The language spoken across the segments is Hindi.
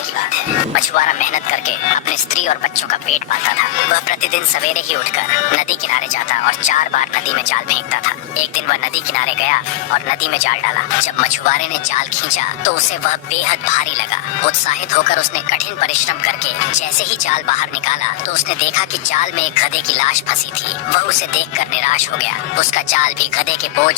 पहले की बात है। मछुआरा मेहनत करके अपने स्त्री और बच्चों का पेट पालता था। वह प्रतिदिन सवेरे ही उठकर नदी किनारे जाता और 4 बार नदी में जाल फेंकता था। एक दिन वह नदी किनारे गया और नदी में जाल डाला। जब मछुआरे ने जाल खींचा तो उसे वह बेहद भारी लगा। उत्साहित होकर उसने कठिन परिश्रम करके जैसे ही जाल बाहर निकाला तो उसने देखा कि जाल में एक गधे की लाश फंसी थी। वह उसे देखकर निराश हो गया। उसका जाल भी गधे के बोझ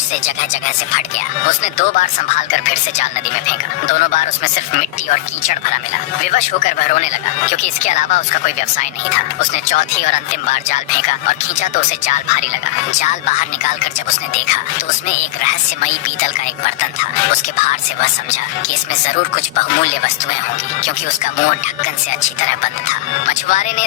से जगह जगह से फट गया। उसने 2 बार संभाल कर फिर से जाल नदी में फेंका। दोनों बार उसमें सिर्फ मिट्टी और कीचड़ भरा मिला। विवश होकर वह रोने लगा क्योंकि इसके अलावा उसका कोई व्यवसाय नहीं था। उसने चौथी और अंतिम बार जाल फेंका और खींचा तो उसे जाल भारी लगा। जाल बाहर निकालकर जब उसने देखा तो उसमें एक रहस्यमयी पीतल का एक बर्तन था। उसके भार से वह समझा कि इसमें जरूर कुछ बहुमूल्य वस्तुएं होंगी क्योंकि उसका मुंह ढक्कन से अच्छी तरह बंद था। मछुआरे ने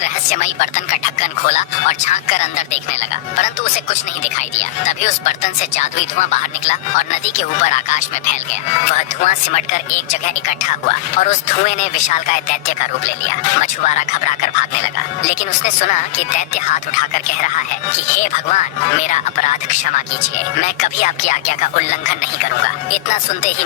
रहस्यमयी बर्तन का ढक्कन खोला और झांक कर अंदर देखने लगा, परंतु उसे कुछ नहीं दिखाई दिया। तभी उस बर्तन से जादुई धुआं बाहर निकला और नदी के ऊपर आकाश में फैल गया। वह धुआं सिमटकर एक जगह इकट्ठा हुआ और उस धुएं ने विशालकाय दैत्य का रूप ले लिया। मछुआरा घबराकर भागने लगा, लेकिन उसने सुना कि दैत्य हाथ उठाकर कह रहा है कि हे भगवान, मेरा अपराध क्षमा कीजिए, मैं कभी आपकी आज्ञा का उल्लंघन नहीं करूंगा। इतना सुनते ही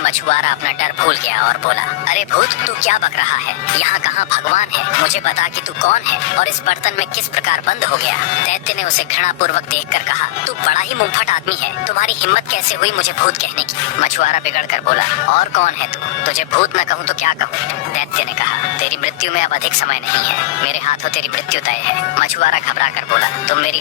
मछुआरा अपना डर भूल गया और बोला, अरे भूत, तू क्या बक रहा है? यहाँ कहाँ भगवान है? मुझे बता कि तू कौन है और इस बर्तन में किस प्रकार बंद हो गया? दैत्य ने उसे घृणा पूर्वक देख कर कहा, तू बड़ा ही मुंहफट आदमी है, तुम्हारी हिम्मत कैसे हुई मुझे भूत कहने की? मछुआरा बिगड़ कर बोला, और कौन है तू? तुझे भूत न कहूँ तो क्या कहूँ? दैत्य ने कहा, तेरी मृत्यु में अब अधिक समय नहीं है, मेरे हाथों तेरी मृत्यु तय है। मछुआरा घबरा कर बोला, तुम मेरी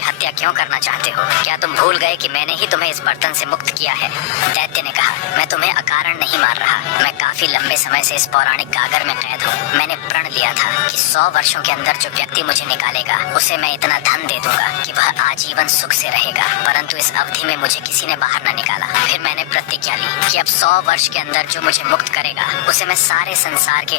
हत्या क्यों करना चाहते हो? क्या तुम भूल गए कि मैंने ही तुम्हें इस बर्तन से मुक्त किया है? दैत्य ने कहा, मैं तुम्हें अकारण नहीं मार रहा, मैं काफी लंबे समय से इस पौराणिक गागर में कैद हूँ। मैंने प्रण लिया था कि 100 वर्षों के अंदर जो व्यक्ति मुझे निकालेगा उसे मैं इतना धन दे दूंगा कि वह आजीवन सुख से रहेगा, परंतु इस अवधि में मुझे किसी ने बाहर न निकाला। फिर मैंने प्रतिज्ञा ली कि अब 100 वर्ष के अंदर जो मुझे मुक्त करेगा उसे मैं सारे संसार के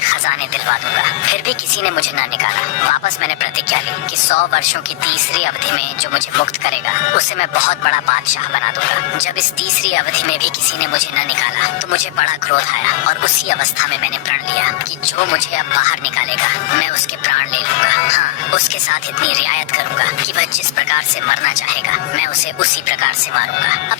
खजाने दिलवा दूंगा। फिर भी किसी ने मुझे न निकाला। वापस मैंने प्रतिज्ञा ली कि 100 वर्षों की तीसरी अवधि में जो मुझे मुक्त करेगा उसे मैं बहुत बड़ा बादशाह बना दूंगा। जब इस तीसरी अवधि में भी किसी ने मुझे न निकाला तो मुझे बड़ा क्रोध आया और उसी अवस्था में मैंने प्रण लिया कि जो मुझे अब बाहर निकालेगा मैं उसके प्राण ले लूंगा। हाँ, उसके साथ इतनी रियायत करूंगा कि वह जिस प्रकार से मरना चाहेगा मैं उसे उसी प्रकार से मारूंगा। अब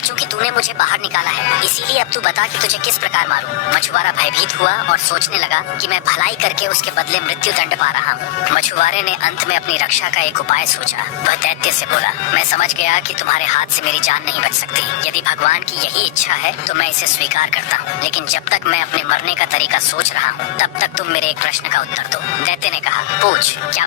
चूंकि तूने मुझे बाहर निकाला है, इसीलिए अब तू बता कि तुझे किस प्रकार मारूं। मछुआरा भयभीत हुआ और सोचने लगा कि मैं भलाई करके उसके बदले मृत्यु दंड पा रहा हूँ। मछुआरे ने अंत में अपनी रक्षा का एक उपाय सोचा। वह दैत्य से बोला, मैं समझ गया कि तुम्हारे हाथ से मेरी जान नहीं बच सकती। यदि भगवान की यही इच्छा है तो मैं इसे स्वीकार करता हूँ, लेकिन जब तक मैं अपने मरने का तरीका सोच रहा हूँ तब तक तुम मेरे एक प्रश्न का उत्तर दो। दैत्य ने कहा, पूछ, क्या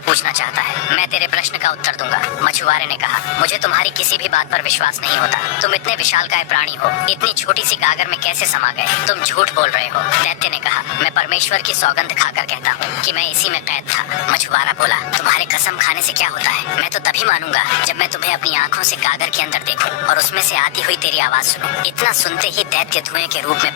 पूछना चाहता है? मैं तेरे प्रश्न का उत्तर दूंगा। मछुआरे ने कहा, मुझे तुम्हारी किसी भी बात पर विश्वास नहीं होता। तुम इतने विशालकाय प्राणी हो, इतनी छोटी सी गागर में कैसे समा गए? तुम झूठ बोल रहे हो। दैत्य ने कहा, मैं परमेश्वर की सौगंध खाकर कहता हूँ कि मैं इसी में कैद था। मछुआरा बोला, तुम्हारे कसम खाने से क्या होता है? मैं तो तभी मानूंगा जब मैं तुम्हें अपनी आंखों से गागर के अंदर देखूं और उसमें से आती हुई तेरी आवाज सुनूं। इतना सुनते ही दैत्य धुएं के रूप में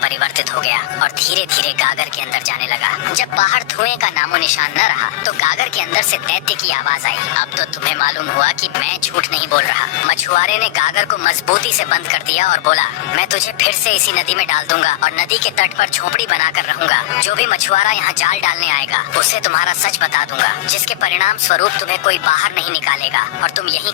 परिवर्तित हो गया और धीरे धीरे गागर के अंदर जाने लगा। जब बाहर धुएं का नामो निशान न रहा तो गागर के अंदर से दैत्य की आवाज आई, अब तो तुम्हें मालूम हुआ कि मैं झूठ नहीं बोल रहा। मछुआरे ने गागर को मजबूती से बंद कर दिया और बोला, मैं तुझे फिर से इसी नदी में डाल दूंगा और नदी के तट पर झोपड़ी बनाकर रहूंगा। जो भी मछुआरा यहाँ जाल डालने आएगा उसे तुम्हारा सच बता दूंगा, जिसके परिणाम स्वरूप तुम्हें कोई बाहर नहीं निकालेगा और तुम यहीं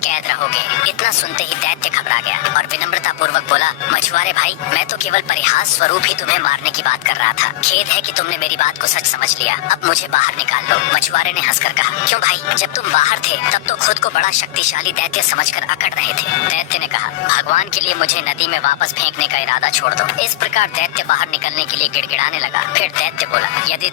कैद रहोगे। इतना सुनते ही दैत्य घबरा गया और विनम्रता पूर्वक बोला, मछुआरे भाई, मैं तो केवल परिहास स्वरूप ही तुम्हें मारने की बात कर रहा था। खेद है कि तुमने मेरी बात को सच समझ लिया। अब मुझे बाहर निकाल लो। मछुआरे ने हंसकर कहा, क्यों भाई, जब तुम बाहर थे तब तो खुद को बड़ा शक्तिशाली दैत्य समझकर अकड़ रहे थे। दैत्य ने कहा, भगवान के लिए मुझे नदी में वापस फेंकने का इरादा छोड़ दो। इस प्रकार दैत्य बाहर निकलने के लिए गिड़गिड़ाने लगा। फिर दैत्य बोला, यदि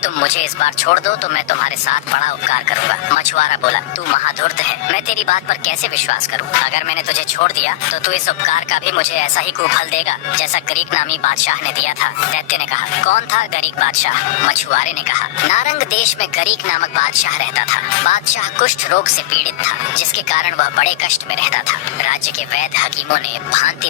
तुम मुझे इस बार छोड़ दो तो मैं तुम्हारे साथ बड़ा उपकार करूंगा। मछुआरा बोला, तू महाधूर्त है, मैं तेरी बात पर कैसे विश्वास करूं? अगर मैंने तुझे छोड़ दिया तो तू इस उपकार का भी मुझे ऐसा ही कुफल देगा जैसा ग्रीक नामी बादशाह ने दिया था। दैत्य ने कहा, कौन था ग्रीक बादशाह? मछुआरे ने कहा, नारंग देश में ग्रीक नामक बादशाह रहता था। बादशाह कुष्ठ रोग से पीड़ित था, जिसके कारण वह बड़े कष्ट में रहता था। राज्य के वैद्य हकीमों ने भांति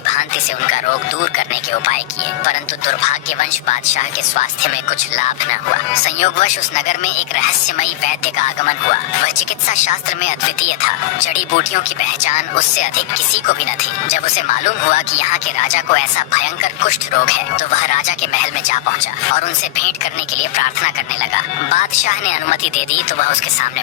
भांति से उनका रोग दूर करने के उपाय किए, परंतु दुर्भाग्यवश बादशाह के स्वास्थ्य में कुछ लाभ न हुआ। संयोगवश उस नगर में एक रहस्यमयी वैद्य का आगमन हुआ। वह चिकित्सा शास्त्र में अद्वितीय था। जड़ी बूटियों की पहचान उससे अधिक किसी को भी न थी। जब उसे मालूम हुआ कि यहाँ के राजा को ऐसा भयंकर कुष्ठ रोग है तो वह राजा के महल में जा पहुँचा और उनसे भेंट करने के लिए प्रार्थना करने लगा। बादशाह ने अनुमति दे दी तो वह उसके सामने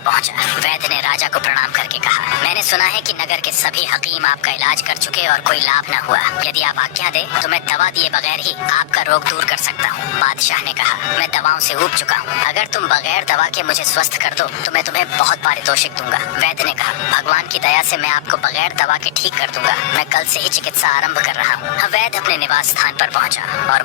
पहुँचा। वैद्य ने राजा को प्रणाम करके कहा, मैंने सुना है कि नगर के सभी हकीम आपका इलाज कर चुके और कोई लाभ न हुआ। यदि आप आज्ञा दे तो मैं दवा दिए बगैर ही आपका रोग दूर कर सकता हूँ। बादशाह ने कहा, मैं दवाओं से ऊब चुका हूँ, अगर तुम बगैर दवा के मुझे स्वस्थ कर दो तो मैं तुम्हें बहुत पारितोषिक दूंगा। वैद्य ने कहा, भगवान की दया से मैं आपको बगैर दवा के ठीक कर दूंगा। मैं कल से ही चिकित्सा आरंभ कर रहा हूँ। वैद्य अपने निवास स्थान पर पहुंचा और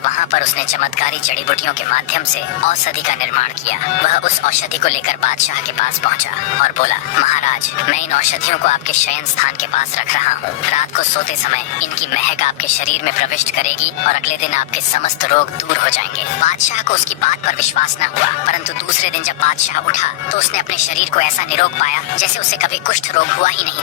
वहाँ पर उसने चमत्कारी जड़ी बूटियों के माध्यम से औषधि का निर्माण किया। वह उस औषधि को लेकर बादशाह के पास पहुंचा और बोला, महाराज, मैं इन औषधियों को आपके शयन स्थान के पास रख रहा हूँ। रात को सोते समय इनकी महक आपके शरीर में प्रविष्ट करेगी और अगले दिन आपके समस्त रोग दूर हो जाएंगे। बादशाह को उसकी बात पर विश्वास न हुआ, परंतु दूसरे दिन जब बादशाह उठा तो उसने अपने शरीर को ऐसा निरोग पाया जैसे उसे कभी कुष्ठ रोग हुआ ही नहीं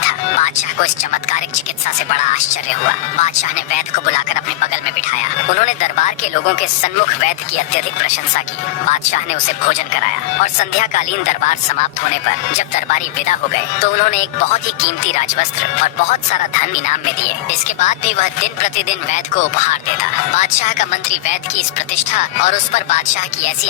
था। बादशाह को इस चमत्कारिक चिकित्सा से बड़ा आश्चर्य हुआ। बादशाह ने वैद्य को बुलाकर अपने बगल में बिठाया। उन्होंने दरबार के लोगों के सन्मुख वैद्य की अत्यधिक प्रशंसा की। बादशाह ने उसे भोजन कराया और संध्याकालीन दरबार समाप्त होने पर जब दरबारी विदा हो गए तो उन्होंने एक बहुत ही कीमती राजवस्त्र और बहुत सारा धन इनाम में दिए। इसके बाद भी वह दिन प्रतिदिन वैद्य को उपहार देता। बादशाह का मंत्री वैद्य की इस प्रतिष्ठा और उस पर बादशाह की ऐसी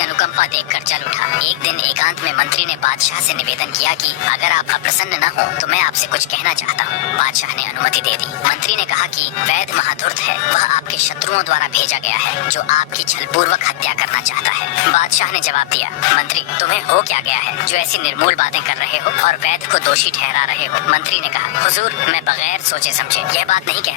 अनुकंपा देखकर जल उठा। एक दिन एकांत में मंत्री ने बादशाह से निवेदन किया कि अगर आप अप्रसन्न न हो तो मैं आपसे कुछ कहना चाहता हूँ। बादशाह ने अनुमति दे दी। मंत्री ने कहा कि वैद्य महाधूर्त है, वह आपके शत्रुओं द्वारा भेजा गया है जो आपकी छलपूर्वक हत्या करना चाहता है। बादशाह ने जवाब दिया, मंत्री, तुम्हें हो क्या गया है जो ऐसी निर्मूल बातें कर रहे हो और वैद्य को दोषी ठहरा रहे हो। मंत्री ने कहा, हुजूर, मैं बगैर सोचे समझे यह बात नहीं कह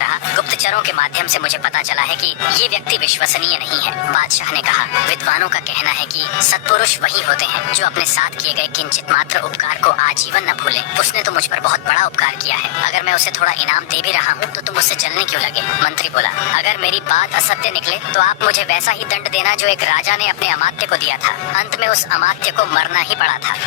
रहा। गुप्तचरों के माध्यम से मुझे पता चला है कि ये व्यक्ति विश्वसनीय नहीं है। बादशाह ने कहा, विद्वानों का कहना है कि सत्पुरुष वही होते हैं जो अपने साथ किए गए किंचित मात्र उपकार को आजीवन न भूले। उसने तो मुझ पर बहुत बड़ा उपकार किया है। अगर मैं उसे थोड़ा इनाम दे भी रहा हूँ तो तुम उससे जलने क्यों लगे? मंत्री बोला, अगर मेरी बात असत्य निकले तो आप मुझे वैसा ही दंड देना जो एक राजा ने अपने अमात्य को दिया था। अंत में उस अमात्य को मरना ही पड़ा था।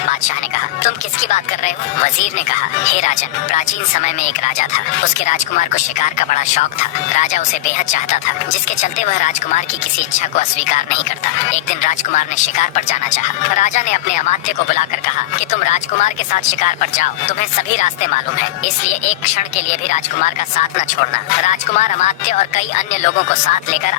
बादशाह ने कहा, तुम किसकी बात कर रहे हो? वजीर ने कहा, हे राजन, प्राचीन समय में एक राजा था। उसके राजकुमार को शिकार का बड़ा शौक था। राजा उसे बेहद चाहता था, जिसके चलते वह राजकुमार की किसी इच्छा को अस्वीकार नहीं करता। एक दिन राजकुमार ने शिकार पर जाना चाहा। राजा ने अपने अमात्य को बुलाकर कहा कि तुम राजकुमार के साथ शिकार पर जाओ, तुम्हें सभी रास्ते मालूम है, इसलिए एक क्षण के लिए भी राजकुमार का साथ न छोड़ना। राजकुमार अमात्य और कई अन्य लोगों को साथ लेकर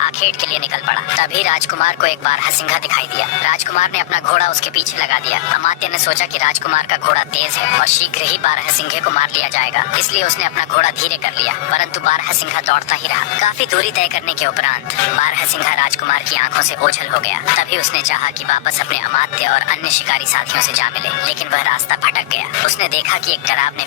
आखेट के लिए निकल पड़ा। तभी राजकुमार को एक बार हसिंघा दिखाई दिया। राजकुमार ने अपना घोड़ा उसके पीछे लगा दिया। अमात्य ने सोचा कि राजकुमार का घोड़ा तेज है और शीघ्र ही बारहसिंघे को मार लिया जाएगा, इसलिए उसने अपना घोड़ा धीरे कर लिया, परंतु बारहसिंघा दौड़ता ही रहा। काफी दूरी तय करने के उपरांत बारहसिंघा राजकुमार की आंखों से ओझल हो गया। तभी उसने चाहा कि वापस अपने अमात्य और अन्य शिकारी साथियों से जा मिले, लेकिन वह रास्ता भटक गया। उसने देखा कि एक डरावने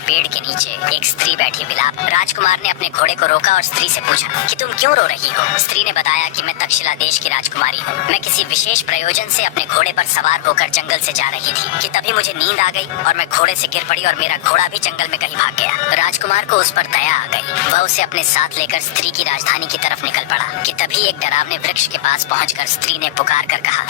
पेड़ के नीचे एक स्त्री बैठी विलाप। राजकुमार ने अपने घोड़े को रोका और स्त्री से पूछा कि तुम क्यों रो रही हो? स्त्री ने बताया कि मैं तक्षशिला देश की राजकुमारी हूँ। मैं किसी विशेष प्रयोजन से अपने घोड़े पर सवार होकर जंगल से जा रही थी कि तभी मुझे नींद आ गई और मैं घोड़े से गिर पड़ी और मेरा घोड़ा भी जंगल में कहीं भाग गया। राजकुमार को उस पर दया आ गई। वह उसे अपने साथ लेकर स्त्री की राजधानी की तरफ निकल पड़ा कि तभी एक डरावने वृक्ष के पास पहुंचकर स्त्री ने पुकार कर कहा,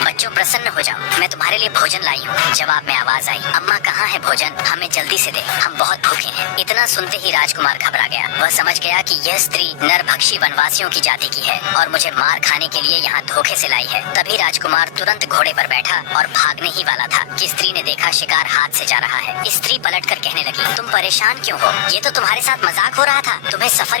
बच्चों प्रसन्न हो जाओ, मैं तुम्हारे लिए भोजन लाई हूँ। जवाब में आवाज आई, अम्मा कहाँ है भोजन? हमें जल्दी से दे, हम बहुत भूखे हैं। इतना सुनते ही राजकुमार घबरा गया। वह समझ गया कि यह स्त्री नरभक्षी वनवासियों की जाति की है और मुझे मार खाने के लिए यहाँ धोखे से लाई है। तभी राजकुमार तुरंत घोड़े पर बैठा और भागने ही वाला था कि स्त्री ने देखा शिकार हाथ से जा रहा है। स्त्री पलटकर कहने लगी, तुम परेशान क्यों हो? ये तो तुम्हारे साथ मजाक हो रहा था। तुम्हें सफर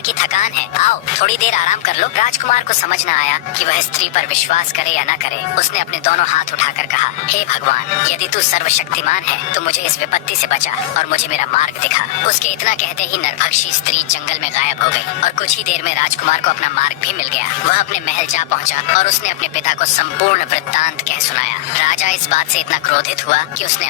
की थकान है, आओ थोड़ी देर आराम कर लो। राजकुमार को समझ न आया कि वह स्त्री पर विश्वास करे या न करे। उसने अपने दोनों हाथ उठाकर कहा, हे भगवान, यदि तू सर्वशक्तिमान है तो मुझे इस विपत्ति से बचा और मुझे मेरा मार्ग दिखा। उसके इतना कहते ही नरभक्षी स्त्री जंगल में गायब हो गई और कुछ ही देर में राजकुमार को अपना मार्ग भी मिल गया। वह अपने महल जा पहुंचा और उसने अपने पिता को संपूर्ण वृत्तांत कह सुनाया। राजा इस बात से इतना क्रोधित हुआ कि उसने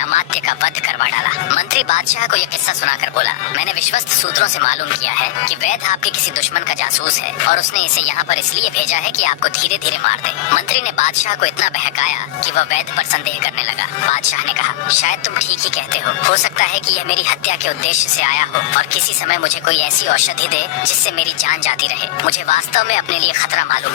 अमात्य का वध करवा डाला। मंत्री बादशाह को यह किस्सा सुनाकर बोला, मैंने विश्वस्त सूत्रों से मालूम किया है कि वैद्य आपके किसी दुश्मन का जासूस है और उसने इसे यहाँ पर इसलिए भेजा है कि आपको धीरे धीरे मार दे। मंत्री ने बादशाह को इतना बहकाया कि वह वैद्य पर संदेह करने लगा। बादशाह ने कहा, शायद तुम ठीक ही कहते हो सकता है कि यह मेरी हत्या के उद्देश्य से आया हो और किसी समय मुझे कोई ऐसी औषधि दे जिससे मेरी जान जाती रहे। मुझे वास्तव में अपने लिए खतरा मालूम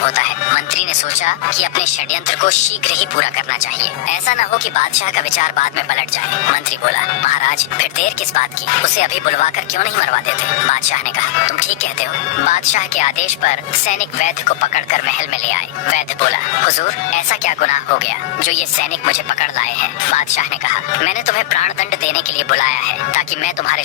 होता है। मंत्री ने सोचा कि अपने षड्यंत्र को शीघ्र ही पूरा करना चाहिए, ऐसा न हो कि बादशाह का विचार बाद में पलट जाए। मंत्री बोला, महाराज फिर देर किस बात की? उसे अभी बुलवाकर क्यों नहीं मरवा देते? बादशाह ने कहा, तुम ठीक कहते हो। बादशाह के आदेश पर सैनिक वैद्य को पकड़कर महल में ले आए। वैद्य बोला, हुजूर, ऐसा क्या गुनाह हो गया जो ये सैनिक मुझे पकड़ लाए हैं? बादशाह ने कहा, मैंने तुम्हें प्राण दंड देने के लिए बुलाया है ताकि मैं तुम्हारे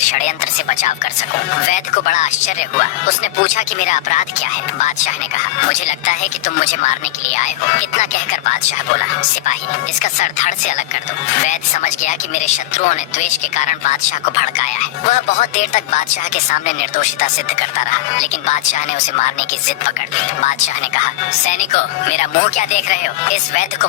षड्यंत्र से बचाव कर सकूं। वैद्य को बड़ा आश्चर्य हुआ। उसने पूछा कि मेरा अपराध क्या है? बादशाह ने कहा, मुझे लगता है कि तुम मुझे मारने के लिए आए हो। इतना कहकर बादशाह बोला, सिपाही, इसका सर धड़ से अलग कर दो। वैद्य समझ गया कि मेरे शत्रुओं ने द्वेष के कारण बादशाह को भड़काया है। वह बहुत देर तक बादशाह के सामने निर्दोषिता सिद्ध करता रहा, लेकिन बादशाह ने उसे मारने की जिद पकड़ ली। बादशाह ने कहा, सैनिकों, मेरा मुंह क्या देख रहे हो? इस वैद्य को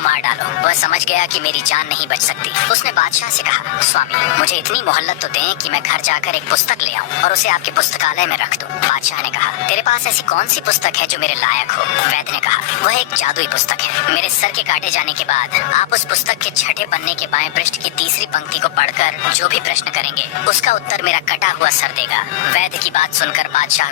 मार डालो। वह समझ गया कि मेरी जान नहीं बच सकती। उसने बादशाह से कहा, स्वामी मुझे इतनी मोहलत तो दें कि मैं घर जाकर एक पुस्तक ले आऊं और उसे आपके पुस्तकालय में रख दूं। बादशाह ने कहा, तेरे पास ऐसी कौन सी पुस्तक है जो मेरे लायक हो? वैद्य ने कहा, वह एक जादुई पुस्तक है। मेरे सर के काटे जाने के बाद आप उस पुस्तक के छठे पन्ने के बाएं पृष्ठ की तीसरी पंक्ति को पढ़कर जो भी प्रश्न करेंगे उसका उत्तर मेरा कटा हुआ सर देगा। वैद्य की बात सुनकर बादशाह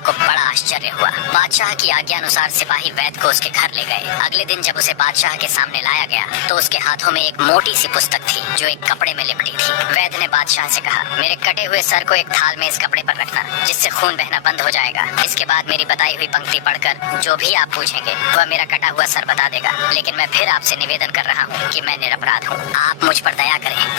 को बड़ा आश्चर्य हुआ। बादशाह की आज्ञा अनुसार सिपाही वैद्य को उसके घर ले गए। अगले दिन जब उसे बादशाह के सामने लाया गया तो उसके हाथों में एक मोटी सी पुस्तक थी जो एक कपड़े में लिपटी थी। वैद्य ने बादशाह से कहा, मेरे कटे हुए सर को एक थाल में इस कपड़े पर रखना जिससे खून बहना बंद हो जाएगा। इसके बाद मेरी बताई हुई पंक्ति पढ़कर जो भी आप पूछेंगे वह मेरा कटा हुआ सर बता देगा। लेकिन मैं फिर आपसे निवेदन कर रहा हूँ कि मैं निरपराध हूँ। आप मुझ पर दया करें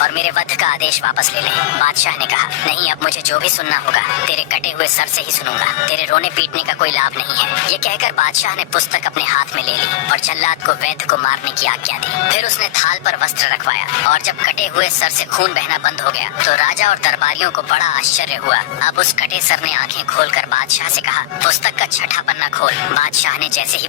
और मेरे वध का आदेश वापस ले लें। बादशाह ने कहा, नहीं, अब मुझे जो भी सुनना होगा तेरे कटे हुए सर से ही सुनूंगा। तेरे रोने पीटने का कोई लाभ नहीं है। ये कहकर बादशाह ने पुस्तक अपने हाथ में ले ली और जल्लाद को वैद्य को मारने की आज्ञा दी। फिर उसने थाल पर वस्त्र रखवाया और जब कटे हुए सर से खून बहना बंद हो गया तो राजा और दरबारियों को बड़ा आश्चर्य हुआ। अब उस कटे सर ने आंखें खोलकर बादशाह से कहा, पुस्तक का छठा पन्ना खोल। बादशाह ने जैसे ही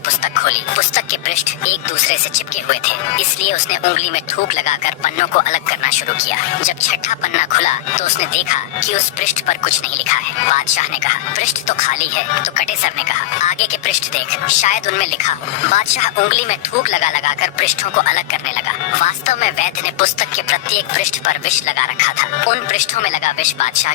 पुस्तक खोली, पुस्तक के पृष्ठ एक दूसरे से चिपके हुए थे, इसलिए उसने उंगली में थूक लगाकर पन्नों को अलग करना शुरू किया। जब छठा पन्ना खुला तो उसने देखा कि उस पृष्ठ पर कुछ नहीं लिखा है। बादशाह ने कहा, पृष्ठ तो खाली है। तो कटे सर ने कहा, आगे के पृष्ठ देख, शायद उनमें लिखा हो। बादशाह उंगली में थूक लगा लगाकर पृष्ठों को अलग करने लगा। वास्तव में वैद्य ने पुस्तक के प्रत्येक पृष्ठ पर विष लगा रखा था। उन पृष्ठों में लगा विष बादशाह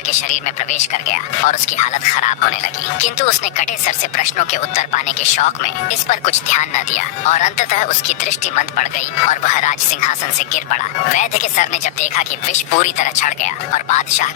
के शरीर में प्रवेश कर गया और उसकी हालत खराब होने लगी। किंतु उसने कटे सर से प्रश्नों के उत्तर पाने के शौक में इस पर कुछ ध्यान न दिया और अंततः उसकी दृष्टि मंद पड़ गई और वह राज सिंहासन से गिर पड़ा। वैद्य के सर ने जब देखा कि विष पूरी तरह चढ़ गया और बादशाह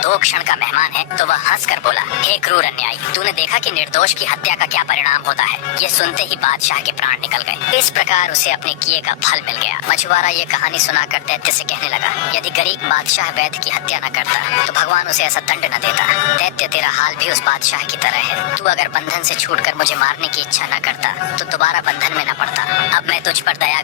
दो क्षण का मेहमान है तो वह हंसकर बोला, हे क्रूर अन्यायी, तूने देखा कि निर्दोष की हत्या का क्या परिणाम होता है। ये सुनते ही बादशाह के प्राण निकल गए। इस प्रकार उसे अपने किए का फल मिल गया। मछुआरा ये कहानी सुनाकर दैत्य से कहने लगा, यदि गरीब बादशाह वैद्य की हत्या न करता तो भगवान उसे ऐसा दंड न देता। दैत्य, तेरा हाल भी उस बादशाह की तरह है। तू अगर बंधन से छूटकर मुझे मारने की इच्छा न करता तो दोबारा बंधन में न पड़ता। अब मैं तुझ पर दया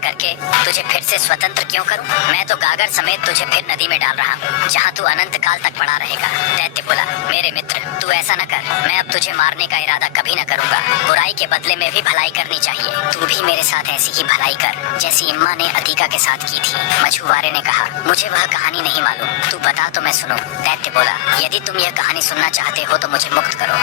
करके तुझे फिर से स्वतंत्र क्यों करूं? मैं तो गागर समेत तुझे फिर नदी में डाल रहा हूँ जहाँ तू अनंत काल तक पड़ा रहेगा। दैत्य बोला, मेरे मित्र, तू ऐसा न कर। मैं अब तुझे मारने का इरादा कभी न करूंगा। बुराई के बदले में भी भलाई करनी चाहिए। तू भी मेरे साथ ऐसी ही भलाई कर जैसी इम्मा ने अतीका के साथ की थी। मछुआरे ने कहा, मुझे वह कहानी नहीं मालूम, तू बता तो मैं सुनूं। दैत्य बोला, यदि तुम यह कहानी सुनना चाहते हो तो मुझे मुक्त करो,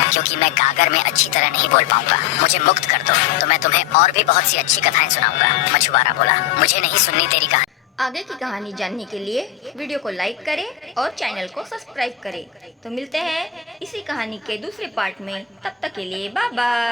क्योंकि मैं गागर में अच्छी तरह नहीं बोल पाऊंगा। मुझे मुक्त कर दो तो मैं तुम्हें और भी बहुत सी अच्छी कथाएं सुनाऊंगा। मछुआरा बोला, मुझे नहीं सुननी तेरी कहानी। आगे की कहानी जानने के लिए वीडियो को लाइक करें और चैनल को सब्सक्राइब करें। तो मिलते हैं इसी कहानी के दूसरे पार्ट में। तब तक के लिए बाय बाय।